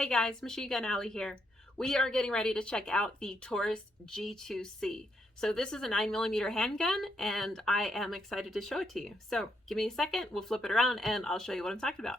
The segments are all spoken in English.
Hey guys, Machine Gun Alley here. We are getting ready to check out the Taurus G2C. So this is a 9mm handgun and I am excited to show it to you. So give me a second, we'll flip it around and I'll show you what I'm talking about.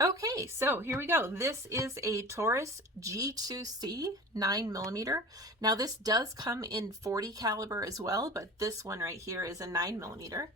Okay, so here we go. This is a Taurus G2C 9mm. Now this does come in 40 caliber as well, but this one right here is a 9mm.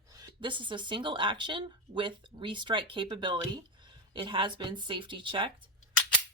This is a single action with restrike capability. It has been safety checked,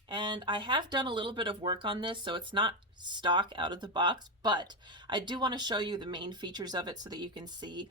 and I have done a little bit of work on this, so it's not stock out of the box, but I do want to show you the main features of it so that you can see.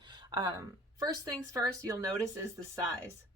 First things first, you'll notice is the size.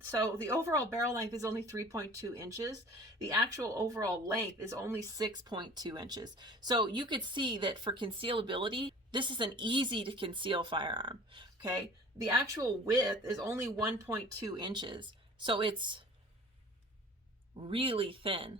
So the overall barrel length is only 3.2 inches. The actual overall length is only 6.2 inches. So you could see that for concealability, this is an easy to conceal firearm, okay? The actual width is only 1.2 inches. So it's really thin.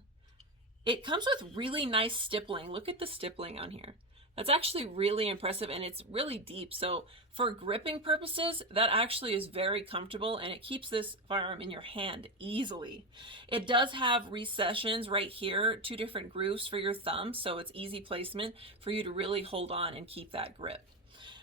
It comes with really nice stippling. Look at the stippling on here. That's actually really impressive, and it's really deep. So for gripping purposes, that actually is very comfortable, and it keeps this firearm in your hand easily. It does have recessions right here, 2 different grooves for your thumb, so it's easy placement for you to really hold on and keep that grip.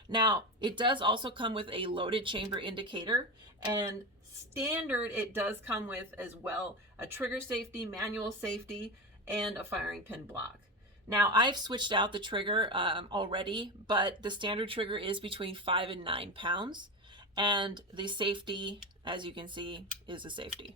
Now, it does also come with a loaded chamber indicator, and standard it does come with as well a trigger safety, manual safety, and a firing pin block. Now I've switched out the trigger already, but the standard trigger is between 5 and 9 pounds, and the safety, as you can see, is a safety.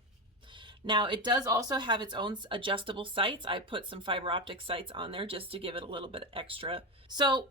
Now it does also have its own adjustable sights. I put some fiber optic sights on there just to give it a little bit extra. So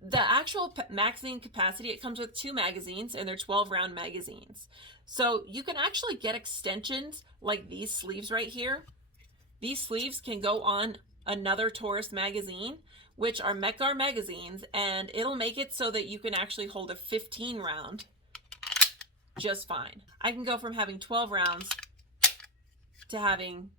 the actual magazine capacity, it comes with 2 magazines, and they're 12-round magazines. So you can actually get extensions like these sleeves right here. These sleeves can go on another Taurus magazine, which are Mechgar magazines, and it'll make it so that you can actually hold a 15 round just fine. I can go from having 12 rounds to having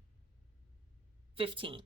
15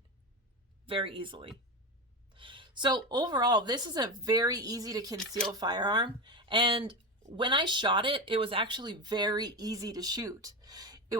very easily. So overall, this is a very easy to conceal firearm, and when I shot it, it was actually very easy to shoot. It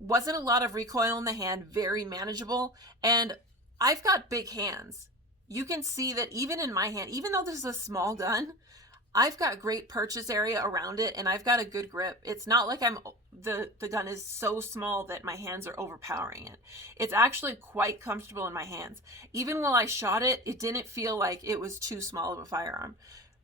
wasn't a lot of recoil in the hand, very manageable, and I've got big hands. You can see that even in my hand, even though this is a small gun, I've got great purchase area around it, and I've got a good grip. It's not like the gun is so small that my hands are overpowering it. It's actually quite comfortable in my hands. Even while I shot it, it didn't feel like it was too small of a firearm.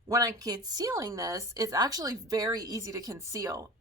When I'm concealing this, it's actually very easy to conceal.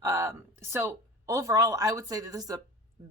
So overall, I would say that this is a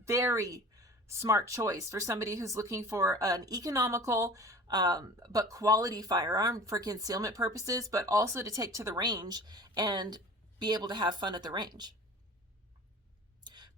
very smart choice for somebody who's looking for an economical but quality firearm for concealment purposes, but also to take to the range and be able to have fun at the range.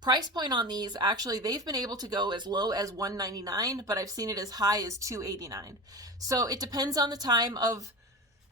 Price point on these, actually, they've been able to go as low as $199, but I've seen it as high as $289. So it depends on the time of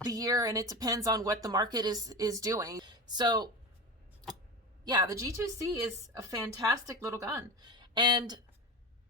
the year, and it depends on what the market is doing. So yeah, the G2C is a fantastic little gun, and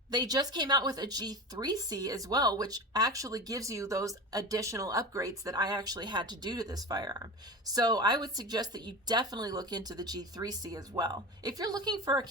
they just came out with a G3C as well, which actually gives you those additional upgrades that I actually had to do to this firearm. So I would suggest that you definitely look into the G3C as well. If you're looking for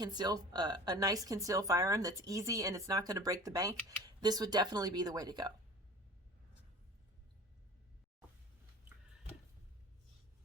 a nice conceal firearm that's easy and it's not going to break the bank, this would definitely be the way to go.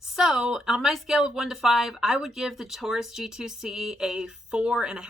So on my scale of 1 to 5, I would give the Taurus G2C a 4.5,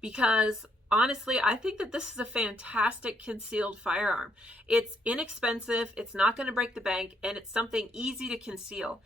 because honestly, I think that this is a fantastic concealed firearm. It's inexpensive, it's not going to break the bank, and it's something easy to conceal.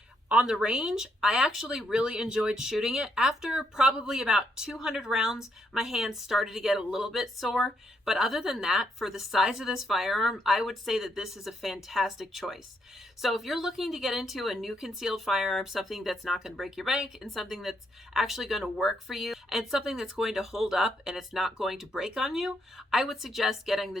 On the range, I actually really enjoyed shooting it. After probably about 200 rounds, my hands started to get a little bit sore. But other than that, for the size of this firearm, I would say that this is a fantastic choice. So if you're looking to get into a new concealed firearm, something that's not going to break your bank, and something that's actually going to work for you, and something that's going to hold up and it's not going to break on you, I would suggest getting the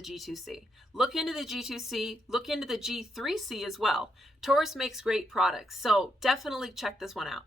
G2C. Look into the G2C, look into the G3C as well. Taurus makes great products, so definitely check this one out.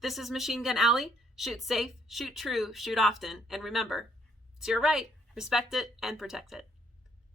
This is Machine Gun Alley. Shoot safe, shoot true, shoot often, and remember, it's your right. Respect it and protect it.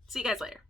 See you guys later.